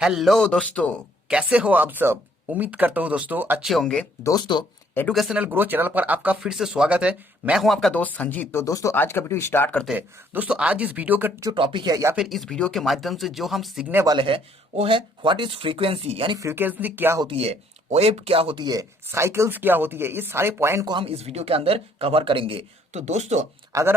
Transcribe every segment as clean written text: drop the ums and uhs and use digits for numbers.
Hello दोस्तों, कैसे हो आप सब। उम्मीद करता हूँ दोस्तों अच्छे होंगे। दोस्तों, एजुकेशनल ग्रोथ चैनल पर आपका फिर से स्वागत है। मैं हूं आपका दोस्त संजीत। तो दोस्तों, आज का वीडियो स्टार्ट करते हैं। दोस्तों, आज इस वीडियो का जो टॉपिक है या फिर इस वीडियो के माध्यम से जो हम सीखने वाले हैं वो है व्हाट इज फ्रीक्वेंसी, यानी फ्रीक्वेंसी क्या होती है, वेव क्या होती है, साइकिल्स क्या होती है। इस सारे पॉइंट को हम इस वीडियो के अंदर कवर करेंगे। तो दोस्तों, अगर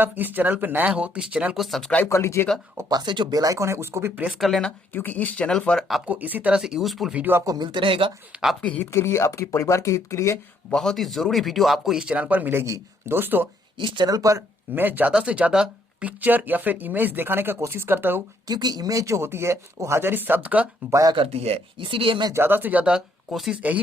आप इस चैनल पर नए हो तो इस चैनल को सब्सक्राइब कर लीजिएगा और पास से जो बेल आइकन है उसको भी प्रेस कर लेना, क्योंकि इस चैनल पर आपको इसी तरह से यूजफुल वीडियो आपको मिलते रहेगा। आपके हित के लिए, आपके परिवार के हित के लिए बहुत ही जरूरी वीडियो आपको इस चैनल पर मिलेगी। दोस्तों, इस चैनल पर मैं ज़्यादा से ज़्यादा पिक्चर या फिर इमेज दिखाने का कोशिश करता हूँ, क्योंकि इमेज जो होती है वो हजारी शब्द का बयां करती है। इसीलिए मैं ज़्यादा से ज़्यादा कोशिश यही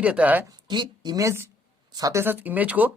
रहता है कि इमेज साथ ही साथ इमेज को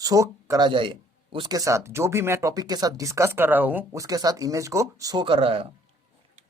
शो करा जाए। उसके साथ जो भी मैं टॉपिक के साथ डिस्कस कर रहा हूँ उसके साथ इमेज को शो कर रहा है।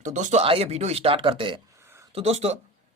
तो दोस्तों, आइए वीडियो स्टार्ट करते हैं। तो दोस्तों,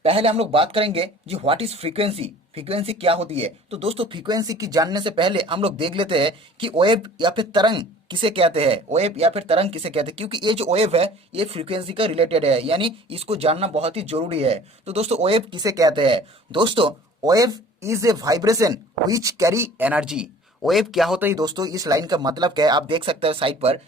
पहले हम लोग बात करेंगे जी व्हाट इज फ्रीक्वेंसी, फ्रीक्वेंसी क्या होती है। तो दोस्तों, फ्रीक्वेंसी की जानने से पहले हम लोग देख लेते हैं कि वेव या फिर तरंग किसे कहते हैं, वेव या फिर तरंग किसे कहते हैं, क्योंकि ये जो वेव है ये फ्रीक्वेंसी का रिलेटेड है, यानी इसको जानना बहुत ही जरूरी है। तो दोस्तों, वेव किसे कहते हैं। दोस्तों, wave is a vibration which carry energy. Wave क्या होता है दोस्तों, इस लाइन का मतलब क्या है आप देख सकते हैं साइड पर।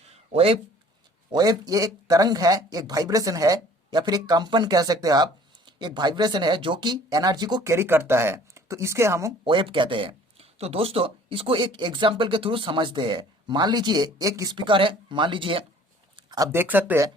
वेव वेव ये एक तरंग है, एक वाइब्रेशन है, या फिर एक कंपन कह सकते हैं आप। एक वाइब्रेशन है जो कि एनर्जी को कैरी करता है, तो इसके हम वेव कहते हैं। तो दोस्तों, इसको एक एग्जाम्पल के थ्रू समझते हैं। मान लीजिए एक स्पीकर है, मान लीजिए आप देख सकते हैं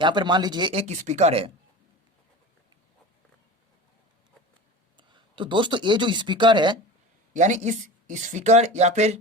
यहाँ पर, मान लीजिए एक स्पीकर है। तो दोस्तों, ये जो स्पीकर है, यानी इस स्पीकर या फिर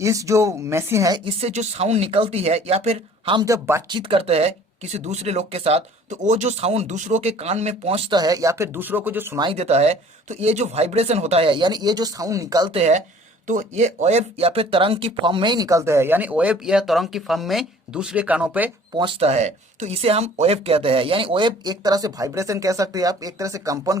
इस जो मशीन है इससे जो साउंड निकलती है, या फिर हम जब बातचीत करते हैं किसी दूसरे लोग के साथ, तो वो जो साउंड दूसरों के कान में पहुंचता है या फिर दूसरों को जो सुनाई देता है, तो ये जो वाइब्रेशन होता है, यानी ये जो साउंड निकलते हैं, तो ये वेव या फिर तरंग की फॉर्म में ही निकलता है, यानी वेव या तरंग की फॉर्म में दूसरे कानों पे पहुंचता है। तो इसे हम वेव कहते हैं। यानी वेव एक तरह से वाइब्रेशन कह सकते हैं आप, एक तरह से कंपन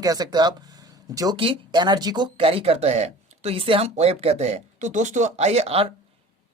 कह सकते हैं आप, जो कि एनर्जी को कैरी करता है। तो इसे हम वेव कहते हैं। तो दोस्तों, आइए और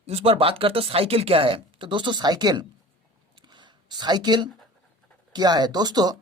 इस पर बात करते हैं साइकिल क्या है। तो दोस्तों, साइकिल साइकिल क्या है दोस्तों,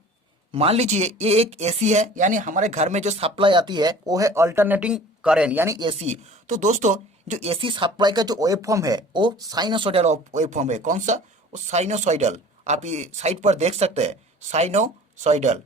मान लीजिए ये एक एसी है, यानी हमारे घर में जो सप्लाई आती है वो है अल्टरनेटिंग करंट, यानी एसी। तो दोस्तों, जो एसी सप्लाई का जो वेव फॉर्म है वो साइनोसॉइडल वेव फॉर्म है। कौन सा, वो साइनोसॉइडल। आप ये साइड पर देख सकते हैं, साइनोसॉइडल,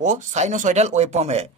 वो साइनोसॉइडल वेव फॉर्म है।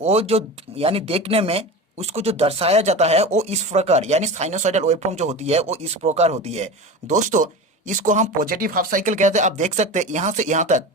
वो जो, यानी देखने में उसको जो दर्शाया जाता है वो इस प्रकार, यानी साइनोसॉइडल वेवफॉर्म जो होती है वो इस प्रकार होती है। दोस्तों, इसको हम पॉजिटिव हाफ साइकिल कहते हैं। आप देख सकते हैं यहाँ से यहाँ तक,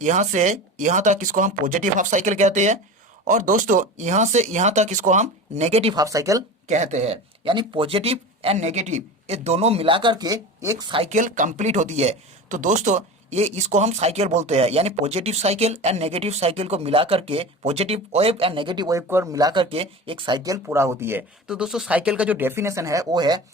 यहाँ से यहाँ तक इसको हम पॉजिटिव हाफ साइकिल कहते हैं। और दोस्तों, यहाँ से यहाँ तक इसको हम नेगेटिव हाफ साइकिल कहते हैं। यानी पॉजिटिव एंड नेगेटिव ये दोनों मिलाकर के एक साइकिल कंप्लीट होती है। तो दोस्तों, ये इसको हम साइकिल बोलते हैं, यानी positive cycle and negative cycle को मिलाकर के, positive wave and negative wave को मिलाकर के एक साइकिल पूरा होती है। तो दोस्तों, साइकिल का जो डेफिनेशन है वो है,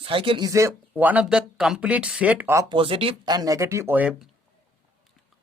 cycle is a one of the complete set of positive and negative wave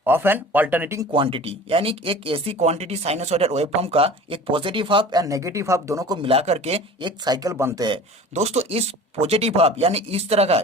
of an alternating quantity. यानी एक ऐसी क्वांटिटी साइनोसॉइडल वेवफॉर्म का एक positive half and negative half दोनों को मिलाकर के एक साइकिल बनते हैं। दोस्तों, इस पॉजिटिव हाफ यानी इस तरह का,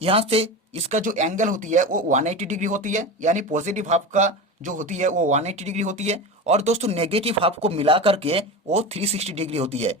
यहाँ से इसका जो एंगल होती है वो 180 डिग्री होती है, यानी पॉजिटिव हाफ का जो होती है वो 180 डिग्री होती है। और दोस्तों, नेगेटिव हाफ को मिला करके वो 360 डिग्री होती है,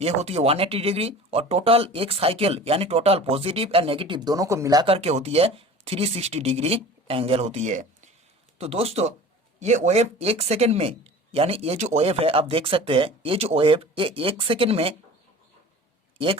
ये होती है 180 डिग्री। और टोटल एक साइकिल, यानी टोटल पॉजिटिव एंड नेगेटिव दोनों को मिला करके होती है 360 डिग्री एंगल होती है। तो दोस्तों, ये वेव एक सेकेंड में, यानी ये जो वेव है आप देख सकते हैं, ये जो वेव ये एक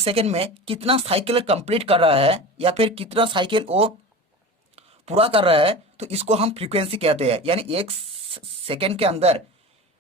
सेकेंड में कितना साइकिल कंप्लीट कर रहा है या फिर कितना साइकिल वो पूरा कर रहा है, तो इसको हम फ्रीक्वेंसी कहते हैं। यानी एक सेकेंड के अंदर,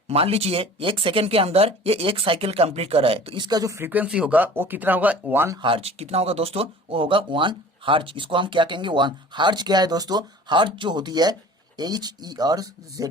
मान लीजिए एक सेकेंड के अंदर ये एक साइकिल कंप्लीट कर रहा है, तो इसका जो फ्रीक्वेंसी होगा वो कितना होगा, 1 हर्ट्ज। कितना होगा दोस्तों, वो होगा 1 हर्ट्ज। इसको हम क्या कहेंगे, 1 हर्ट्ज क्या है दोस्तों, हर्ट्ज जो होती है HERTZ,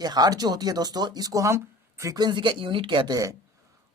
ये हर्ट्ज जो होती है दोस्तों, इसको हम फ्रीक्वेंसी का यूनिट कहते हैं।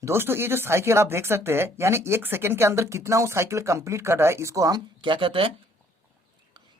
दोस्तों, ये जो साइकिल आप देख सकते हैं, यानी एक सेकेंड के अंदर कितना वो साइकिल कंप्लीट कर रहा है, इसको हम क्या कहते हैं,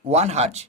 1 हर्ट्ज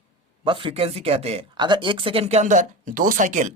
बस फ्रीक्वेंसी कहते हैं। अगर एक सेकेंड के अंदर दो साइकिल,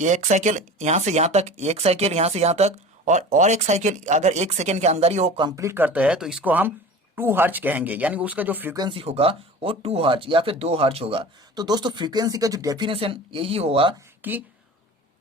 एक साइकिल यहाँ से यहाँ तक, एक साइकिल यहाँ से यहाँ तक, और एक साइकिल अगर एक सेकेंड के अंदर ही वो कंप्लीट करता है, तो इसको हम 2 हर्ट्ज कहेंगे, यानी उसका जो फ्रीक्वेंसी होगा वो 2 हर्ट्ज या फिर 2 हर्ट्ज होगा। तो दोस्तों फ्रीक्वेंसी का जो डेफिनेशन यही होगा कि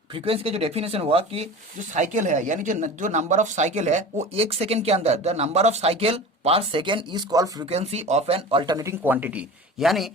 फ्रीक्वेंसी का जो डेफिनेशन हुआ कि जो साइकिल है, यानी जो नंबर ऑफ साइकिल है वो 1 सेकंड के अंदर, द नंबर ऑफ साइकिल पर second is called frequency of N alternating quantity. यानी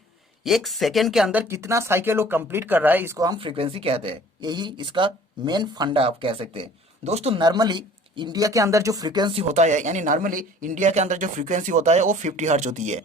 1 सेकंड के अंदर कितना साइकिल वो कंप्लीट कर रहा है, इसको हम फ्रीक्वेंसी कहते हैं। यही इसका मेन फंडा आप कह सकते हैं। दोस्तों नॉर्मली इंडिया के अंदर जो फ्रीक्वेंसी होता है, यानी नॉर्मली इंडिया के अंदर जो फ्रीक्वेंसी होता है वो 50 हर्ट्ज होती है।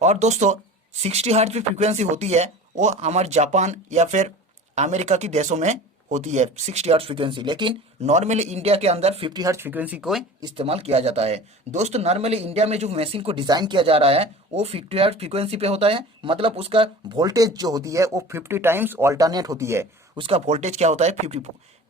और दोस्तों 60 हर्ट्ज पे फ्रीक्वेंसी होती है वो हमारे जापान या फिर अमेरिका के देशों में होती है 60 हर्ट्ज फ्रीक्वेंसी। लेकिन नॉर्मली इंडिया के अंदर 50 हर्ट्ज फ्रीक्वेंसी को इस्तेमाल किया जाता है। दोस्तों नॉर्मली इंडिया में जो मशीन को डिजाइन किया जा रहा है वो 50 हर्ट्ज फ्रीक्वेंसी पे होता है, मतलब उसका वोल्टेज जो होती है वो 50 टाइम्स ऑल्टरनेट होती है। उसका वोल्टेज क्या होता है,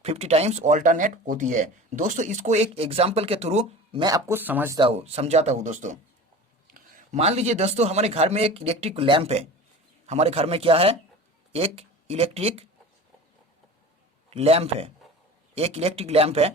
50 टाइम्स ऑल्टरनेट होती है। दोस्तों इसको एक एग्जाम्पल के थ्रू मैं आपको समझाता हूँ दोस्तों। मान लीजिए दोस्तों हमारे घर में एक इलेक्ट्रिक लैंप है। हमारे घर में क्या है, एक इलेक्ट्रिक लैंप है। एक इलेक्ट्रिक लैंप है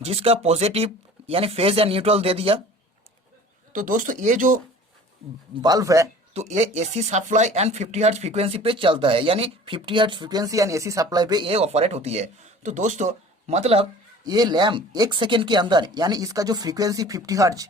जिसका पॉजिटिव यानी फेज या न्यूट्रल दे दिया। तो दोस्तों ये जो बल्ब है तो ये AC supply and 50 hertz frequency पे चलता है, यानी 50 hertz frequency and AC supply पे ये ऑपरेट होती है। तो दोस्तों मतलब ये लैंप 1 सेकंड के अंदर, यानी इसका जो फ्रीक्वेंसी 50 हर्ट्ज,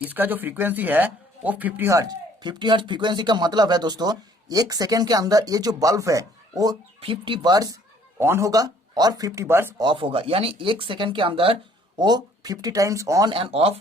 इसका जो फ्रीक्वेंसी है वो 50 हर्ट्ज। 50 हर्ट्ज फ्रीक्वेंसी का मतलब है दोस्तों 1 सेकंड के अंदर ये जो बल्ब है वो 50 बार्स ऑन होगा और 50 बार्स ऑफ होगा, यानी 1 सेकंड के अंदर वो 50 टाइम्स ऑन एंड ऑफ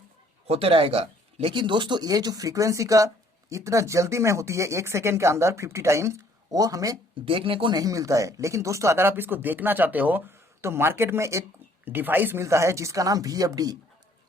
होते रहेगा। लेकिन दोस्तों ये जो फ्रीक्वेंसी का इतना जल्दी में होती है 1 सेकंड के अंदर 50 टाइम्स, वो हमें देखने को नहीं मिलता है। लेकिन दोस्तों अगर आप इसको देखना चाहते हो तो मार्केट में एक डिवाइस मिलता है जिसका नाम VFD।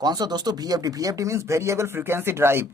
कौन सा दोस्तों, VFD। VFD means variable frequency drive.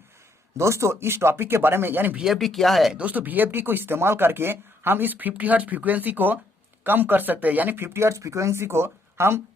दोस्तों इस टॉपिक के बारे में, यानी VFD क्या है दोस्तों, VFD को इस्तेमाल करके हम इस 50 हर्ट्ज फ्रीक्वेंसी को कम कर सकते हैं। यानी 50 हर्ट्ज फ्रीक्वेंसी को हम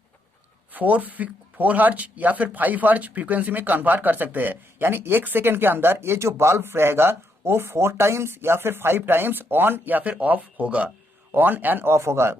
4 हर्ट्ज या फिर 5 हर्ट्ज फ्रीक्वेंसी में कन्वर्ट कर सकते हैं। यानी 1 सेकंड के अंदर ये जो बल्ब रहेगा वो 4 टाइम्स या फिर 5 टाइम्स ऑन या फिर ऑफ होगा, ऑन एंड ऑफ होगा।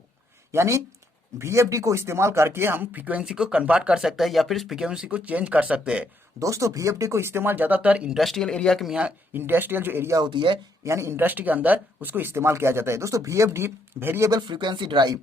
यानी VFD को इस्तेमाल करके हम फ्रीक्वेंसी को कन्वर्ट कर सकते हैं या फिर इस फ्रीक्वेंसी को चेंज कर सकते हैं। दोस्तों VFD को इस्तेमाल ज़्यादातर इंडस्ट्रियल एरिया के में, इंडस्ट्रियल जो एरिया होती है यानी इंडस्ट्री के अंदर उसको इस्तेमाल किया जाता है। दोस्तों VFD वेरिएबल फ्रीक्वेंसी ड्राइव,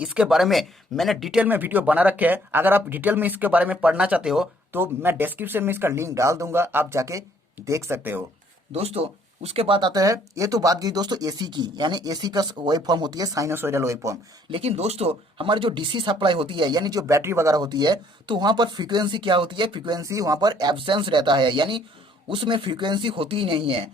इसके बारे में मैंने डिटेल में वीडियो बना रखे हैं। अगर आप डिटेल में इसके बारे में पढ़ना चाहते हो तो मैं डिस्क्रिप्शन में इसका लिंक डाल दूंगा, आप जाके देख सकते हो। दोस्तों उसके बाद आता है, ये तो बात गई दोस्तों एसी की, यानी एसी का वेव फॉर्म होती है साइनोसॉइडल वेव फॉर्म। लेकिन दोस्तों हमारी जो डीसी सप्लाई होती है, यानी जो बैटरी वगैरह होती है, तो वहाँ पर फ्रीक्वेंसी क्या होती है, फ्रीक्वेंसी वहाँ पर एब्सेंस रहता है, यानी उसमें फ्रीक्वेंसी होती ही नहीं है।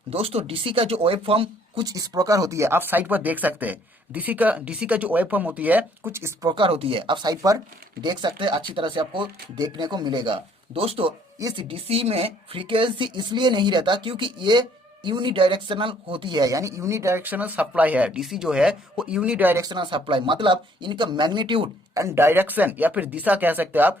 दोस्तों डीसी का जो वेव फॉर्म कुछ इस प्रकार होती है, आप साइड पर देख सकते हैं। डीसी का जो वेव फॉर्म होती है कुछ इस प्रकार होती है, आप साइड पर देख सकते हैं, अच्छी तरह से आपको देखने को मिलेगा। दोस्तों इस डीसी में फ्रीक्वेंसी इसलिए नहीं रहता क्योंकि ये यूनिडायरेक्शनल होती है, यानी यूनिडायरेक्शनल सप्लाई है। डीसी जो है वो यूनिडायरेक्शनल सप्लाई, मतलब इनका मैग्नीट्यूड एंड डायरेक्शन या फिर दिशा कह सकते हैं आप,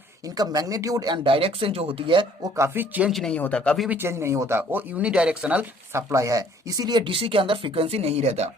इनका मैग्नीट्यूड एंड डायरेक्शन जो होती है वो काफी चेंज नहीं होता, कभी भी चेंज नहीं होता, वो यूनिडायरेक्शनल सप्लाई है, इसीलिए डीसी के अंदर फ्रीक्वेंसी नहीं रहता।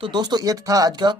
तो दोस्तों ये था आज का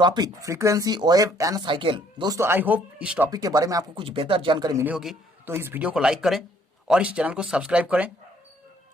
topic, frequency, wave and cycle. दोस्तों आई होप इस टॉपिक के बारे में आपको कुछ बेहतर जानकारी मिली होगी। तो इस वीडियो को लाइक करें और इस चैनल को सब्सक्राइब करें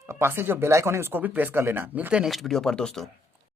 और पास से जो बेल आइकन है उसको भी प्रेस कर लेना। मिलते हैं नेक्स्ट वीडियो पर दोस्तों।